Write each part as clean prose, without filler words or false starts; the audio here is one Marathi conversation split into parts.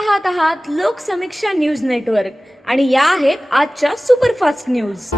पाहत आहात लोकसमीक्षा न्यूज नेटवर्क आणि या आहेत आजच्या सुपरफास्ट न्यूज।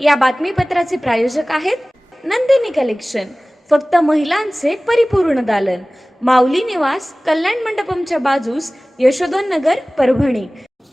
या बातमीपत्राचे प्रायोजक आहेत नंदिनी कलेक्शन, फक्त महिलांचे परिपूर्ण दालन, माऊली निवास, कल्याण मंडपमच्या बाजूस, यशोधन नगर, परभणी।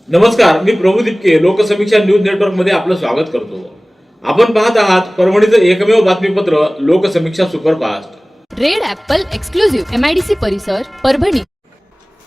नमस्कार, मी प्रभू दिपके लोकसमीक्षा न्यूज नेटवर्क मध्ये आपलं स्वागत करतो। आपण पाहत आहात परभणीचं एकमेव बातमीपत्र Loksamiksha superfast. Red Apple exclusive MIDC परिसर परभणी।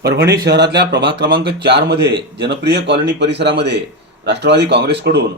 परभणी शहरातल्या प्रभाग क्रमांक 4 मध्ये जनप्रिय कॉलनी परिसरामध्ये राष्ट्रवादी काँग्रेसकडून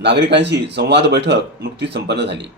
नागरिकांशी संवाद बैठक नुकतीच संपन्न झाली।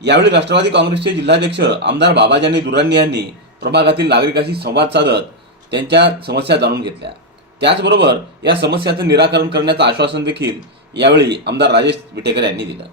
यावेळी राष्ट्रवादी काँग्रेसचे जिल्हाध्यक्ष आमदार बाबाजानी दुर्राणी यांनी प्रभागातील नागरिकांशी संवाद साधत त्यांच्या समस्या जाणून घेतल्या। त्याचबरोबर या समस्याचं निराकरण करण्याचं आश्वासन देखील यावेळी आमदार राजेश विटेकर यांनी दिलं।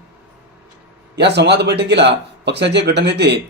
या संवाद बैठकीला पक्षाचे गटनेते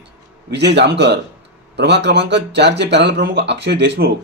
विजय जामकर, प्रभाग क्रमांक 4 चे पॅनल प्रमुख अक्षय देशमुख,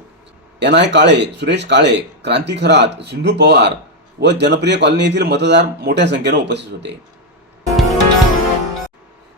NI काळे, सुरेश काळे, क्रांती खरात, सिंधू पवार व जनप्रिय कॉलनी येथील मतदार मोठ्या संख्येने उपस्थित होते।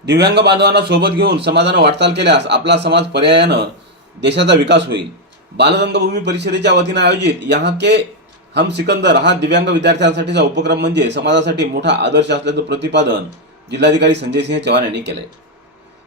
दिव्यांग बांधवांना सोबत घेऊन समाजानं वाटचाल केल्यास आपला समाज पर्यायानं देशाचा विकास होईल। बालरंगभूमी परिषदेच्या वतीनं आयोजित यहाँ के हम सिकंदर हा दिव्यांग विद्यार्थ्यांसाठीचा उपक्रम म्हणजे समाजासाठी मोठा आदर्श असल्याचं प्रतिपादन जिल्हाधिकारी संजय सिंह चव्हाण यांनी केलंय।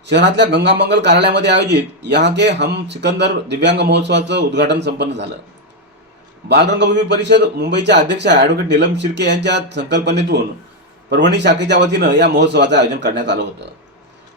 शहरातल्या गंगामंगल कार्यालयामध्ये आयोजित यहाँ के हम सिकंदर दिव्यांग महोत्सवाचं उद्घाटन संपन्न झालं। बालरंगभूमी परिषद मुंबईच्या अध्यक्षा ॲडव्होकेट नीलम शिर्के यांच्या संकल्पनेतून परभणी शाखेच्या वतीनं या महोत्सवाचं आयोजन करण्यात आलं होतं।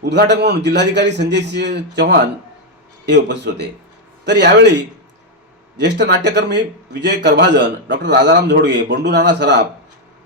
उद्घाटक म्हणून जिल्हाधिकारी संजय सिंह चव्हाण हे उपस्थित होते। तर यावेळी ज्येष्ठ नाट्यकर्मी विजय करभाजन, डॉक्टर राजाराम झोडगे, बंडू नाना सराफ,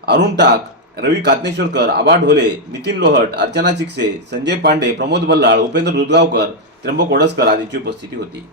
अरुण टाक, रवी कातनेश्वरकर, आबा ढोले, नितीन लोहट, अर्चना चिकसे, संजय पांडे, प्रमोद बल्लाळ, उपेंद्र दुधगावकर, त्र्यंबक ओडसकर आदींची उपस्थिती होती।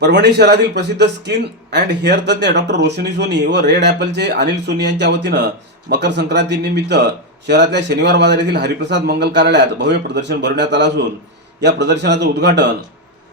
परभणी शहरातील प्रसिद्ध स्किन अँड हेअर तज्ञ डॉक्टर रोशनी सोनी व रेड ॲपलचे अनिल सोनी यांच्या वतीनं मकर संक्रांती निमित्त शहरातल्या शनिवार बाजार येथील हरिप्रसाद मंगल कार्यालयात भव्य प्रदर्शन भरवण्यात आलं असून या प्रदर्शनाचं उद्घाटन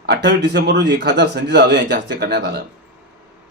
28 डिसेंबर रोजी खासदार संजय जाधव यांच्या हस्ते करण्यात आलं।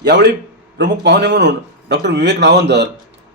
यावेळी प्रमुख पाहुणे म्हणून डॉक्टर विवेक नावंदर,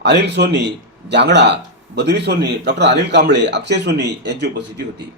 अनिल सोनी, जांगडा, बद्री सोनी, डॉक्टर अनिल कांबळे, अक्षय सोनी यांची उपस्थिती होती।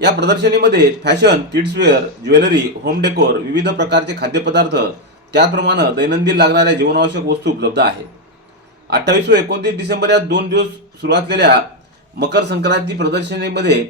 या प्रदर्शनीमध्ये fashion, kidswear, jewellery, home decor, विविध प्रकारचे खाद्यपदार्थ, त्याचप्रमाणे दैनंदिन लागणाऱ्या जीवनावश्यक वस्तू उपलब्ध आहेत। 28 व 29 डिसेंबर या 2 दिवस सुरू असलेल्या मकर संक्रांती प्रदर्शनीमध्ये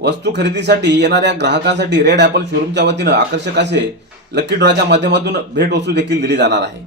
वस्तू खरेदीसाठी येणाऱ्या ग्राहकांसाठी रेड ॲपल शोरूमच्या वतीनं आकर्षक असे लकी ड्रॉच्या माध्यमातून भेट वस्तू देखील दिली जाणार आहे।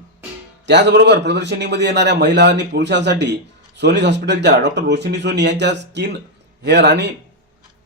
त्याचबरोबर प्रदर्शनीमध्ये येणाऱ्या महिला आणि पुरुषांसाठी सोनीज हॉस्पिटलच्या डॉक्टर रोशनी सोनी यांच्या स्किन, हेअर आणि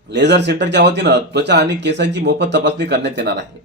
लेझर सेंटरच्या वतीनं त्वचा आणि केसांची मोफत तपासणी करण्यात येणार आहे।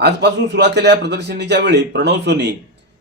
आजपासून सुरू असलेल्या प्रदर्शनीच्या वेळी प्रणव सोनी,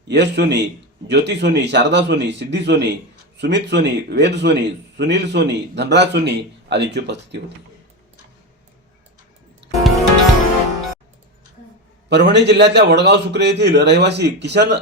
यश सोनी, ज्योती सोनी, शारदा सोनी, सिद्धी सोनी, सुमित सोनी, वेद सोनी, सुनील सोनी, धनराज सोनी आदींची उपस्थिती होती। परभणी जिल्ह्यातल्या वडगाव सुक्रे येथील रहिवासी किशन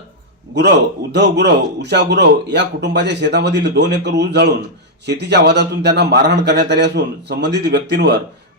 गुरव, उद्धव गुरव, उषा गुरव या कुटुंबाच्या शेतामधील 2 एकर ऊस जाळून शेतीच्या वादातून त्यांना मारहाण करण्यात आली असून संबंधित व्यक्तींवर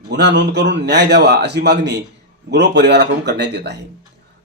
गुन्हा नोंद करून न्याय द्यावा अशी मागणी गुरव परिवाराकडून करण्यात येत आहे।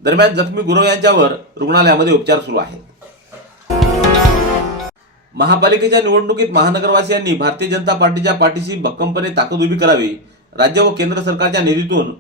दरम्यान जखमी गुरव यांच्यावर रुग्णालयामध्ये उपचार सुरू आहेत। महापालिकेच्या निवडणुकीत महानगरवासियांनी भारतीय जनता पार्टीच्या पाठीशी भक्कमपणे ताकद उभी करावी। राज्य व केंद्र सरकारच्या निधीतून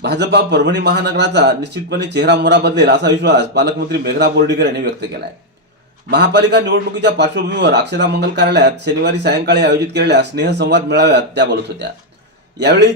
भाजपा परभणी महानगराचा निश्चितपणे चेहरा मोहरा बदलेल असा विश्वास पालकमंत्री मेघना बोर्डीकर यांनी व्यक्त केलाय। महापालिका निवडणुकीच्या पार्श्वभूमीवर अक्षदा मंगल कार्यालयात शनिवारी सायंकाळी आयोजित केलेल्या स्नेहसंवाद मेळाव्यात त्या बोलत होत्या। यावेळी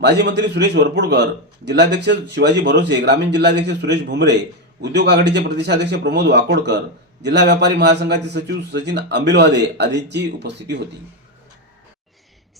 माजी मंत्री सुरेश वरपुडकर, जिल्हाध्यक्ष शिवाजी भरोसे, ग्रामीण जिल्हाध्यक्ष सुरेश भुमरे, उद्योग आघाडीचे प्रदेशाध्यक्ष प्रमोद वाकोडकर, जिल्हा व्यापारी महासंघाचे सचिव सचिन अंबिलवादे आदींची उपस्थिती होती।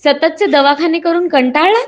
सततचे दवाखाने करून कंटाळलात?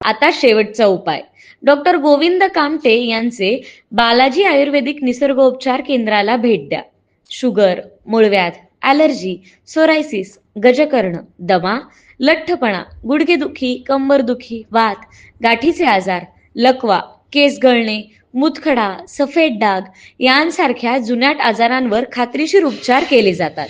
आता शेवटचा उपाय। डॉक्टर गोविंद कामटे यांचे बालाजी आयुर्वेदिक निसर्गोपचार केंद्राला भेट द्या। शुगर, मूळव्याध, ॲलर्जी, सोरायसिस, गजकर्ण, दमा, लठ्ठपणा, गुडघेदुखी, कंबरदुखी, वात, गाठीचे आजार, लकवा, केस गळणे, मुतखडा, सफेद डाग यांसारख्या जुनाट आजारांवर खात्रीशीर उपचार केले जातात।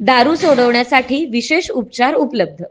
दारू सोडवण्यासाठी विशेष उपचार उपलब्ध।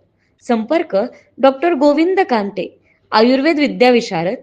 संपर्क डॉक्टर गोविंद कामटे, आयुर्वेद विद्याविशारद,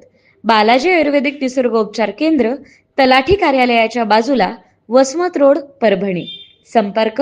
बालाजी आयुर्वेदिक निसर्गोपचार केंद्र, तलाठी कार्यालयाच्या बाजूला, वसमत रोड, परभणी। संपर्क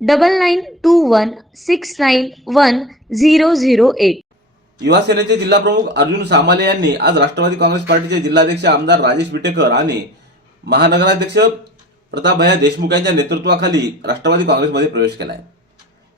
9921691008। युवा सेनेचे जिल्हा प्रमुख अर्जुन सामाले यांनी आज राष्ट्रवादी काँग्रेस पार्टीचे जिल्हाध्यक्ष आमदार राजेश विटेकर आणि महानगराध्यक्ष प्रतापभैया देशमुख यांच्या नेतृत्वाखाली राष्ट्रवादी काँग्रेसमध्ये प्रवेश केला आहे।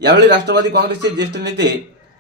यावेळी राष्ट्रवादी काँग्रेसचे ज्येष्ठ नेते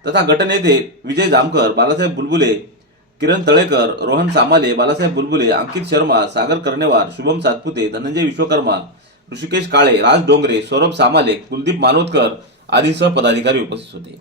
तथा गटनेते विजय जामकर, बालासाहेब बुलबुले, किरण तळेकर, रोहन सामाले, बालासाहेब बुलबुले, अंकित शर्मा, सागर कर्णेवार, शुभम सातपुते, धनंजय विश्वकर्मा, ऋषिकेश काळे, राज डोंगरे, सौरभ सामाले, कुलदीप मानोतकर आदींसह पदाधिकारी उपस्थित होते।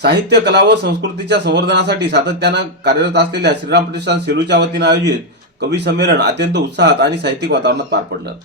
साहित्य, कला व संस्कृतीच्या संवर्धनासाठी सातत्यानं कार्यरत असलेल्या श्रीराम प्रतिष्ठान सेलूच्या वतीनं आयोजित कवी संमेलन अत्यंत उत्साहात आणि साहित्यिक वातावरणात पार पडलं।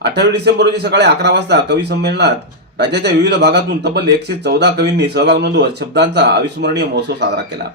28 डिसेंबर रोजी सकाळी 11 वाजता कवी संमेलनात राज्याच्या विविध भागातून तब्बल 114 कवींनी सहभाग नोंदवत शब्दांचा अविस्मरणीय महोत्सव साजरा केला।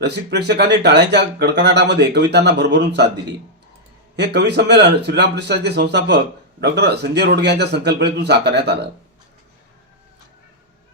रसिक प्रेक्षकांनी टाळ्यांच्या कडकडाटामध्ये कवितांना भरभरून साथ दिली। हे कवी संमेलन श्रीराम प्रतिष्ठानचे संस्थापक डॉक्टर संजय रोडगे यांच्या संकल्पनेतून साकारण्यात आलं।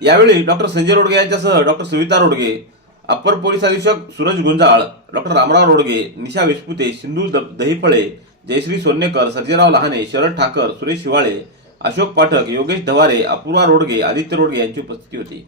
यावेळी डॉक्टर संजय रोडगे यांच्यासह डॉक्टर सविता रोडगे, अप्पर पोलीस अधीक्षक सूरज गुंजाळ, डॉक्टर रामराव रोडगे, निशा विस्पुते, सिंधू दहीफळे, जयश्री सोन्नेकर, सर्जेराव लहाने, शरद ठाकर, सुरेश शिवाळे, अशोक पाठक, योगेश ढवारे, अपूर्वा रोडगे, आदित्य रोडगे यांची उपस्थिती होती।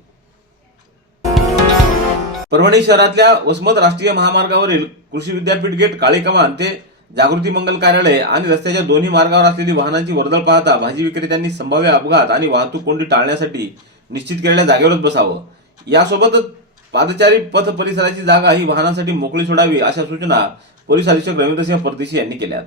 परभणी शहरातल्या वसमत राष्ट्रीय महामार्गावरील कृषी विद्यापीठ गेट, काळी कमान ते जागृती मंगल कार्यालय आणि रस्त्याच्या दोन्ही मार्गावर असलेली वाहनांची वर्दळ पाहता भाजी विक्रेत्यांनी संभाव्य अपघात आणि वाहतूक कोंडी टाळण्यासाठी निश्चित केलेल्या जागेवरच बसावं। यासोबतच पादचारी पथ परिसराची जागा ही वाहनांसाठी मोकळी सोडावी अशा सूचना पोलीस अधीक्षक रवींद्रसिंह परदेशी यांनी केल्या।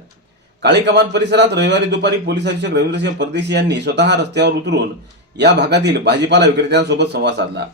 काळी कमान परिसरात रविवारी दुपारी पोलीस अधीक्षक रवींद्रसिंह परदेशी यांनी स्वतः रस्त्यावर उतरून या भागातील भाजीपाला विक्रेत्यांसोबत संवाद साधला।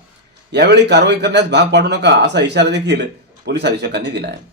यावेळी कारवाई करण्यास भाग पाडू नका असा इशारा देखील पोलीस अधीक्षकांनी दिला आहे।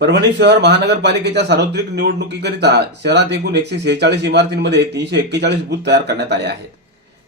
परभणी शहर महानगरपालिकेच्या सार्वत्रिक निवडणुकीकरिता शहरात एकूण 146 इमारतींमध्ये 341 बूथ तयार करण्यात आले आहेत।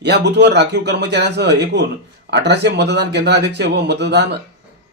या बूथवर राखीव कर्मचाऱ्यांसह एकूण 1800 मतदान केंद्राध्यक्ष व मतदान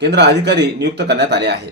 केंद्र अधिकारी नियुक्त करण्यात आले आहेत।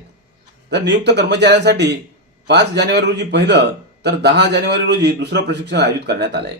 तर नियुक्त कर्मचाऱ्यांसाठी 5 जानेवारी रोजी पहिलं तर 10 जानेवारी रोजी दुसरं प्रशिक्षण आयोजित करण्यात आलंय।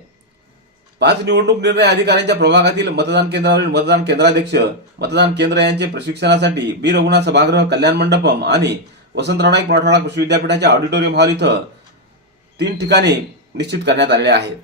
5 निवडणूक निर्णय अधिकाऱ्यांच्या प्रभागातील मतदान केंद्रावरील मतदान केंद्राध्यक्ष, मतदान केंद्र यांचे प्रशिक्षणासाठी बी रघुनाथ सभागृह, कल्याण मंडपम आणि वसंतराव नाईक मराठवाडा कृषी विद्यापीठाच्या ऑडिटोरियम हॉल इथं 3 ठिकाणी निश्चित करण्यात आलेले आहेत।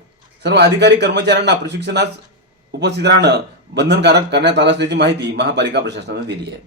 सर्व अधिकारी कर्मचाऱ्यांना प्रशिक्षणास उपस्थित राहणं बंधनकारक करण्यात आलं असल्याची माहिती महापालिका प्रशासनाने दिली आहे।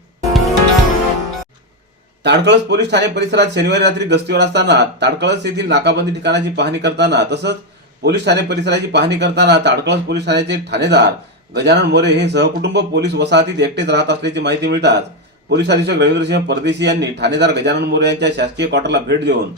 ताडकळस पोलीस ठाणे परिसरात शनिवारी रात्री गस्तीवर असताना ताडकळस येथील नाकाबंदी ठिकाणाची पाहणी करताना तसंच पोलीस ठाणे परिसराची पाहणी करताना ताडकळस पोलीस ठाण्याचे ठाणेदार गजानन मोरे हे सहकुटुंब पोलीस वसाहतीत एकटेच राहत असल्याची माहिती मिळताच पोलीस अधीक्षक रवींद्रसिंह परदेशी यांनी ठाणेदार गजानन मोरे यांच्या शासकीय क्वार्टरला भेट देऊन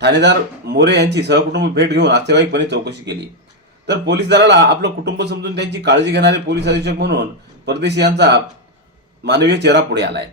ठाणेदार मोरे यांची सहकुटुंब भेट घेऊन आस्थेवाईकपणे चौकशी केली। तर पोलीस दलाला आपलं कुटुंब समजून त्यांची काळजी घेणारे पोलीस अधीक्षक म्हणून परदेशी यांचा मानवीय चेहरा पुढे आलाय।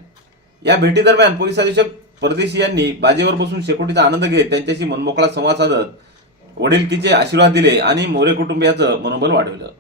या भेटीदरम्यान पोलीस अधीक्षक परदेशी यांनी बाजेवर बसून शेकोटीचा आनंद घेत त्यांच्याशी मनमोकळा संवाद साधत वडीलकीचे आशीर्वाद दिले आणि मोरे कुटुंबियाचं मनोबल वाढवलं।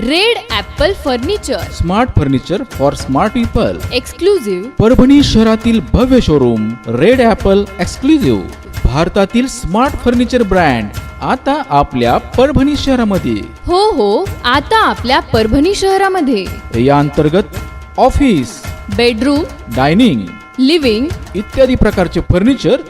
Red Apple furniture, smart furniture for smart people, exclusive Parbhani शहरातील भव्य शोरूम रेड ॲपल एक्सक्लुझिव्ह, भारतातील स्मार्ट फर्निचर ब्रँड आता आपल्या परभणी शहरामध्ये। हो आता आपल्या परभणी शहरामध्ये या अंतर्गत ऑफिस, बेडरूम, डायनिंग, लिव्हिंग इत्यादी प्रकारचे फर्निचर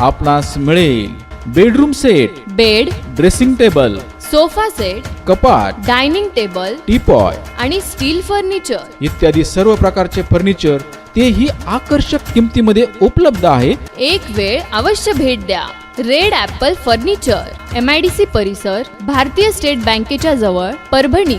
आपणास मिळेल। Bedroom set, bed, dressing table, sofa set, कपाट, डायनिंग टेबल टीपॉय आणि स्टील फर्निचर इत्यादी सर्व प्रकारचे फर्निचर तेही आकर्षक किमतीमध्ये उपलब्ध आहे। एक वेळ अवश्य भेट द्या। रेड ॲपल फर्निचर, MIDC परिसर, भारतीय स्टेट बँकेच्या जवळ, परभणी।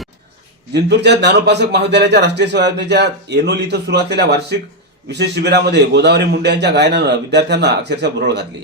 जिंतूरच्या ज्ञानोपासक महाविद्यालयाच्या राष्ट्रीय सेवा योजनेच्या एनोली इथं सुरू असलेल्या वार्षिक विशेष शिबिरामध्ये गोदावरी मुंडे यांच्या गायनानं विद्यार्थ्यांना अक्षरशः भुरळ घातली।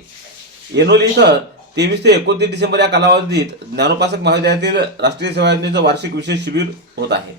एनोली इथं 23 ते 29 डिसेंबर या कालावधीत ज्ञानोपासक महाविद्यालयातील राष्ट्रीय सेवा योजनेचं वार्षिक विशेष शिबिर होत आहे।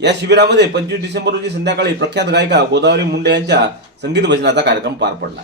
या शिबिरामध्ये 25 डिसेंबर रोजी संध्याकाळी प्रख्यात गायिका गोदावरी मुंडे यांच्या संगीत भजनाचा कार्यक्रम पार पडला।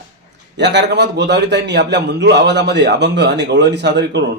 या कार्यक्रमात गोदावरीताईंनी आपल्या मंजूळ आवाजामध्ये अभंग आणि गवळणी सादर करून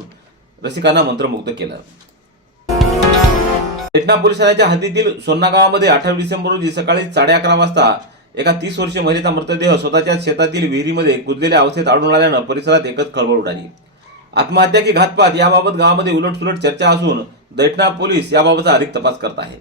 रसिकांना मंत्रमुग्ध केलं। पेटना पोलीस ठाण्याच्या हद्दीतील सोन्ना गावामध्ये 28 डिसेंबर रोजी सकाळी 11:30 वाजता एका 30 वर्षीय महिलेचा मृतदेह स्वतःच्या शेतातील विहिरीमध्ये कुजलेल्या अवस्थेत आढळून आल्यानं परिसरात एकच खळबळ उडाली। आत्महत्या की घातपात याबाबत गावामध्ये उलटसुलट चर्चा असून दैठणा पोलीस याबाबतचा अधिक तपास करत आहेत।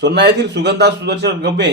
सोन्ना येथील सुगंधा सुदर्शन गब्बे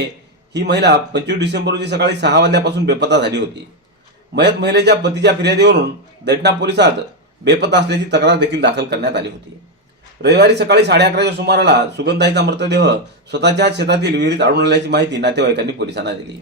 ही महिला 25 डिसेंबर रोजी सकाळी 6 वाजल्यापासून बेपत्ता झाली होती। मयत महिलेच्या पतीच्या फिर्यादीवरून दैठणा पोलिसात बेपत्ता असल्याची तक्रार देखील दाखल करण्यात आली होती। रविवारी सकाळी 11:30च्या सुमाराला सुगंधाईचा मृतदेह स्वतःच्या शेतातील विहिरीत आढळून आल्याची माहिती नातेवाईकांनी पोलिसांना दिली.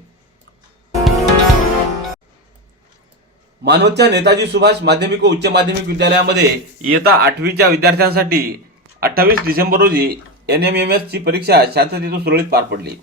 मानवतच्या नेताजी सुभाष माध्यमिक व उच्च माध्यमिक विद्यालयामध्ये इयत्ता 8वीच्या विद्यार्थ्यांसाठी 28 डिसेंबर रोजी NMMS ची परीक्षा शांततेत सुरळीत पार पडली.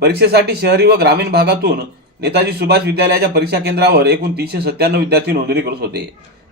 परीक्षेसाठी शहरी व ग्रामीण भागातून नेताजी सुभाष विद्यालयाच्या परीक्षा केंद्रावर एकूण 397 विद्यार्थी नोंदणी करत होते.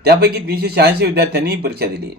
त्यापैकी 386 विद्यार्थ्यांनी परीक्षा दिली.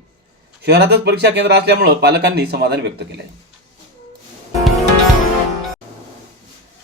शहरातच परीक्षा केंद्र असल्यामुळे पालकांनी समाधान व्यक्त केले.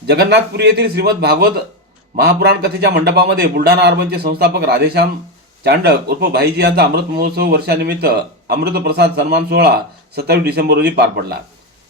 जगन्नाथपुरी येथील श्रीमद भागवत महापुराण कथेच्या मंडपामध्ये बुलढाणा अर्बनचे संस्थापक राधेश्याम चांडक उर्फ भाईजी यांचा अमृत महोत्सव वर्षानिमित्त अमृत प्रसाद सन्मान सोहळा 27 डिसेंबर रोजी पार पडला.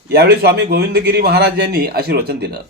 यावेळी स्वामी गोविंदगिरी महाराज यांनी आशीर्वचन दिलं.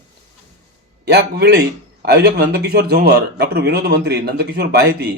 यावेळी आयोजक नंदकिशोर झंवर, डॉक्टर विनोद मंत्री, नंदकिशोर बाहेती,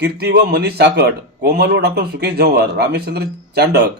कीर्ती व मनीष साकट, कोमल व डॉक्टर सुकेश झंवर, रामेशचंद्र चांडक,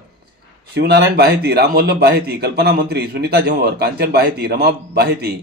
शिवनारायण बाहेती, रामवल्लभ बाहेती, कल्पना मंत्री, सुनीता झंवर, कांचन बाहेती, रमा बाहेती,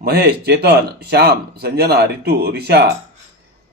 महेश, चेतन, श्याम, संजना, रितू, रिषा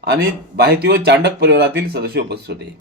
आणि बाहेती व चांडक परिवारातील सदस्य उपस्थित होते.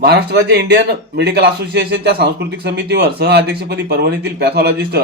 महाराष्ट्र राज्य इंडियन मेडिकल असोसिएशनच्या सांस्कृतिक समितीवर सहअध्यक्षपदी परभणीतील पॅथॉलॉजिस्ट,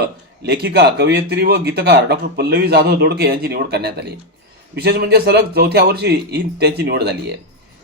लेखिका, कवयित्री व गीतकार डॉक्टर पल्लवी जाधव दोडके यांची निवड करण्यात आली. विशेष म्हणजे सलग 4थ्या वर्षी ही त्यांची निवड झाली आहे.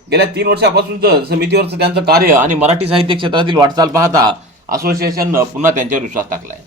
गेल्या 3 वर्षापासूनचं समितीवरचं त्यांचं कार्य आणि मराठी साहित्य क्षेत्रातील वाटचाल पाहता असोसिएशननं पुन्हा त्यांच्यावर विश्वास टाकलाय.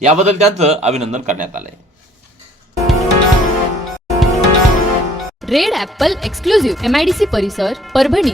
याबद्दल त्यांचं अभिनंदन करण्यात आलंय. रेड ॲपल एक्सक्लुझिव्ह MIDC परिसर परभणी.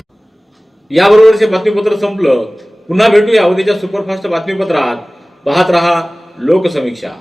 याबरोबरचे बातमीपत्र संपलं. पुन्हा भेटूया उद्याच्या सुपरफास्ट बातमीपत्रात. पाहत रहा लोकसमीक्षा.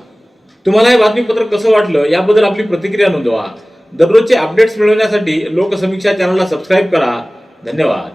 तुम्हाला हे बातमीपत्र कसं वाटलं याबद्दल आपली प्रतिक्रिया नोंदवा. दररोजचे अपडेट्स मिळवण्यासाठी लोकसमीक्षा चॅनलला सबस्क्राईब करा. धन्यवाद.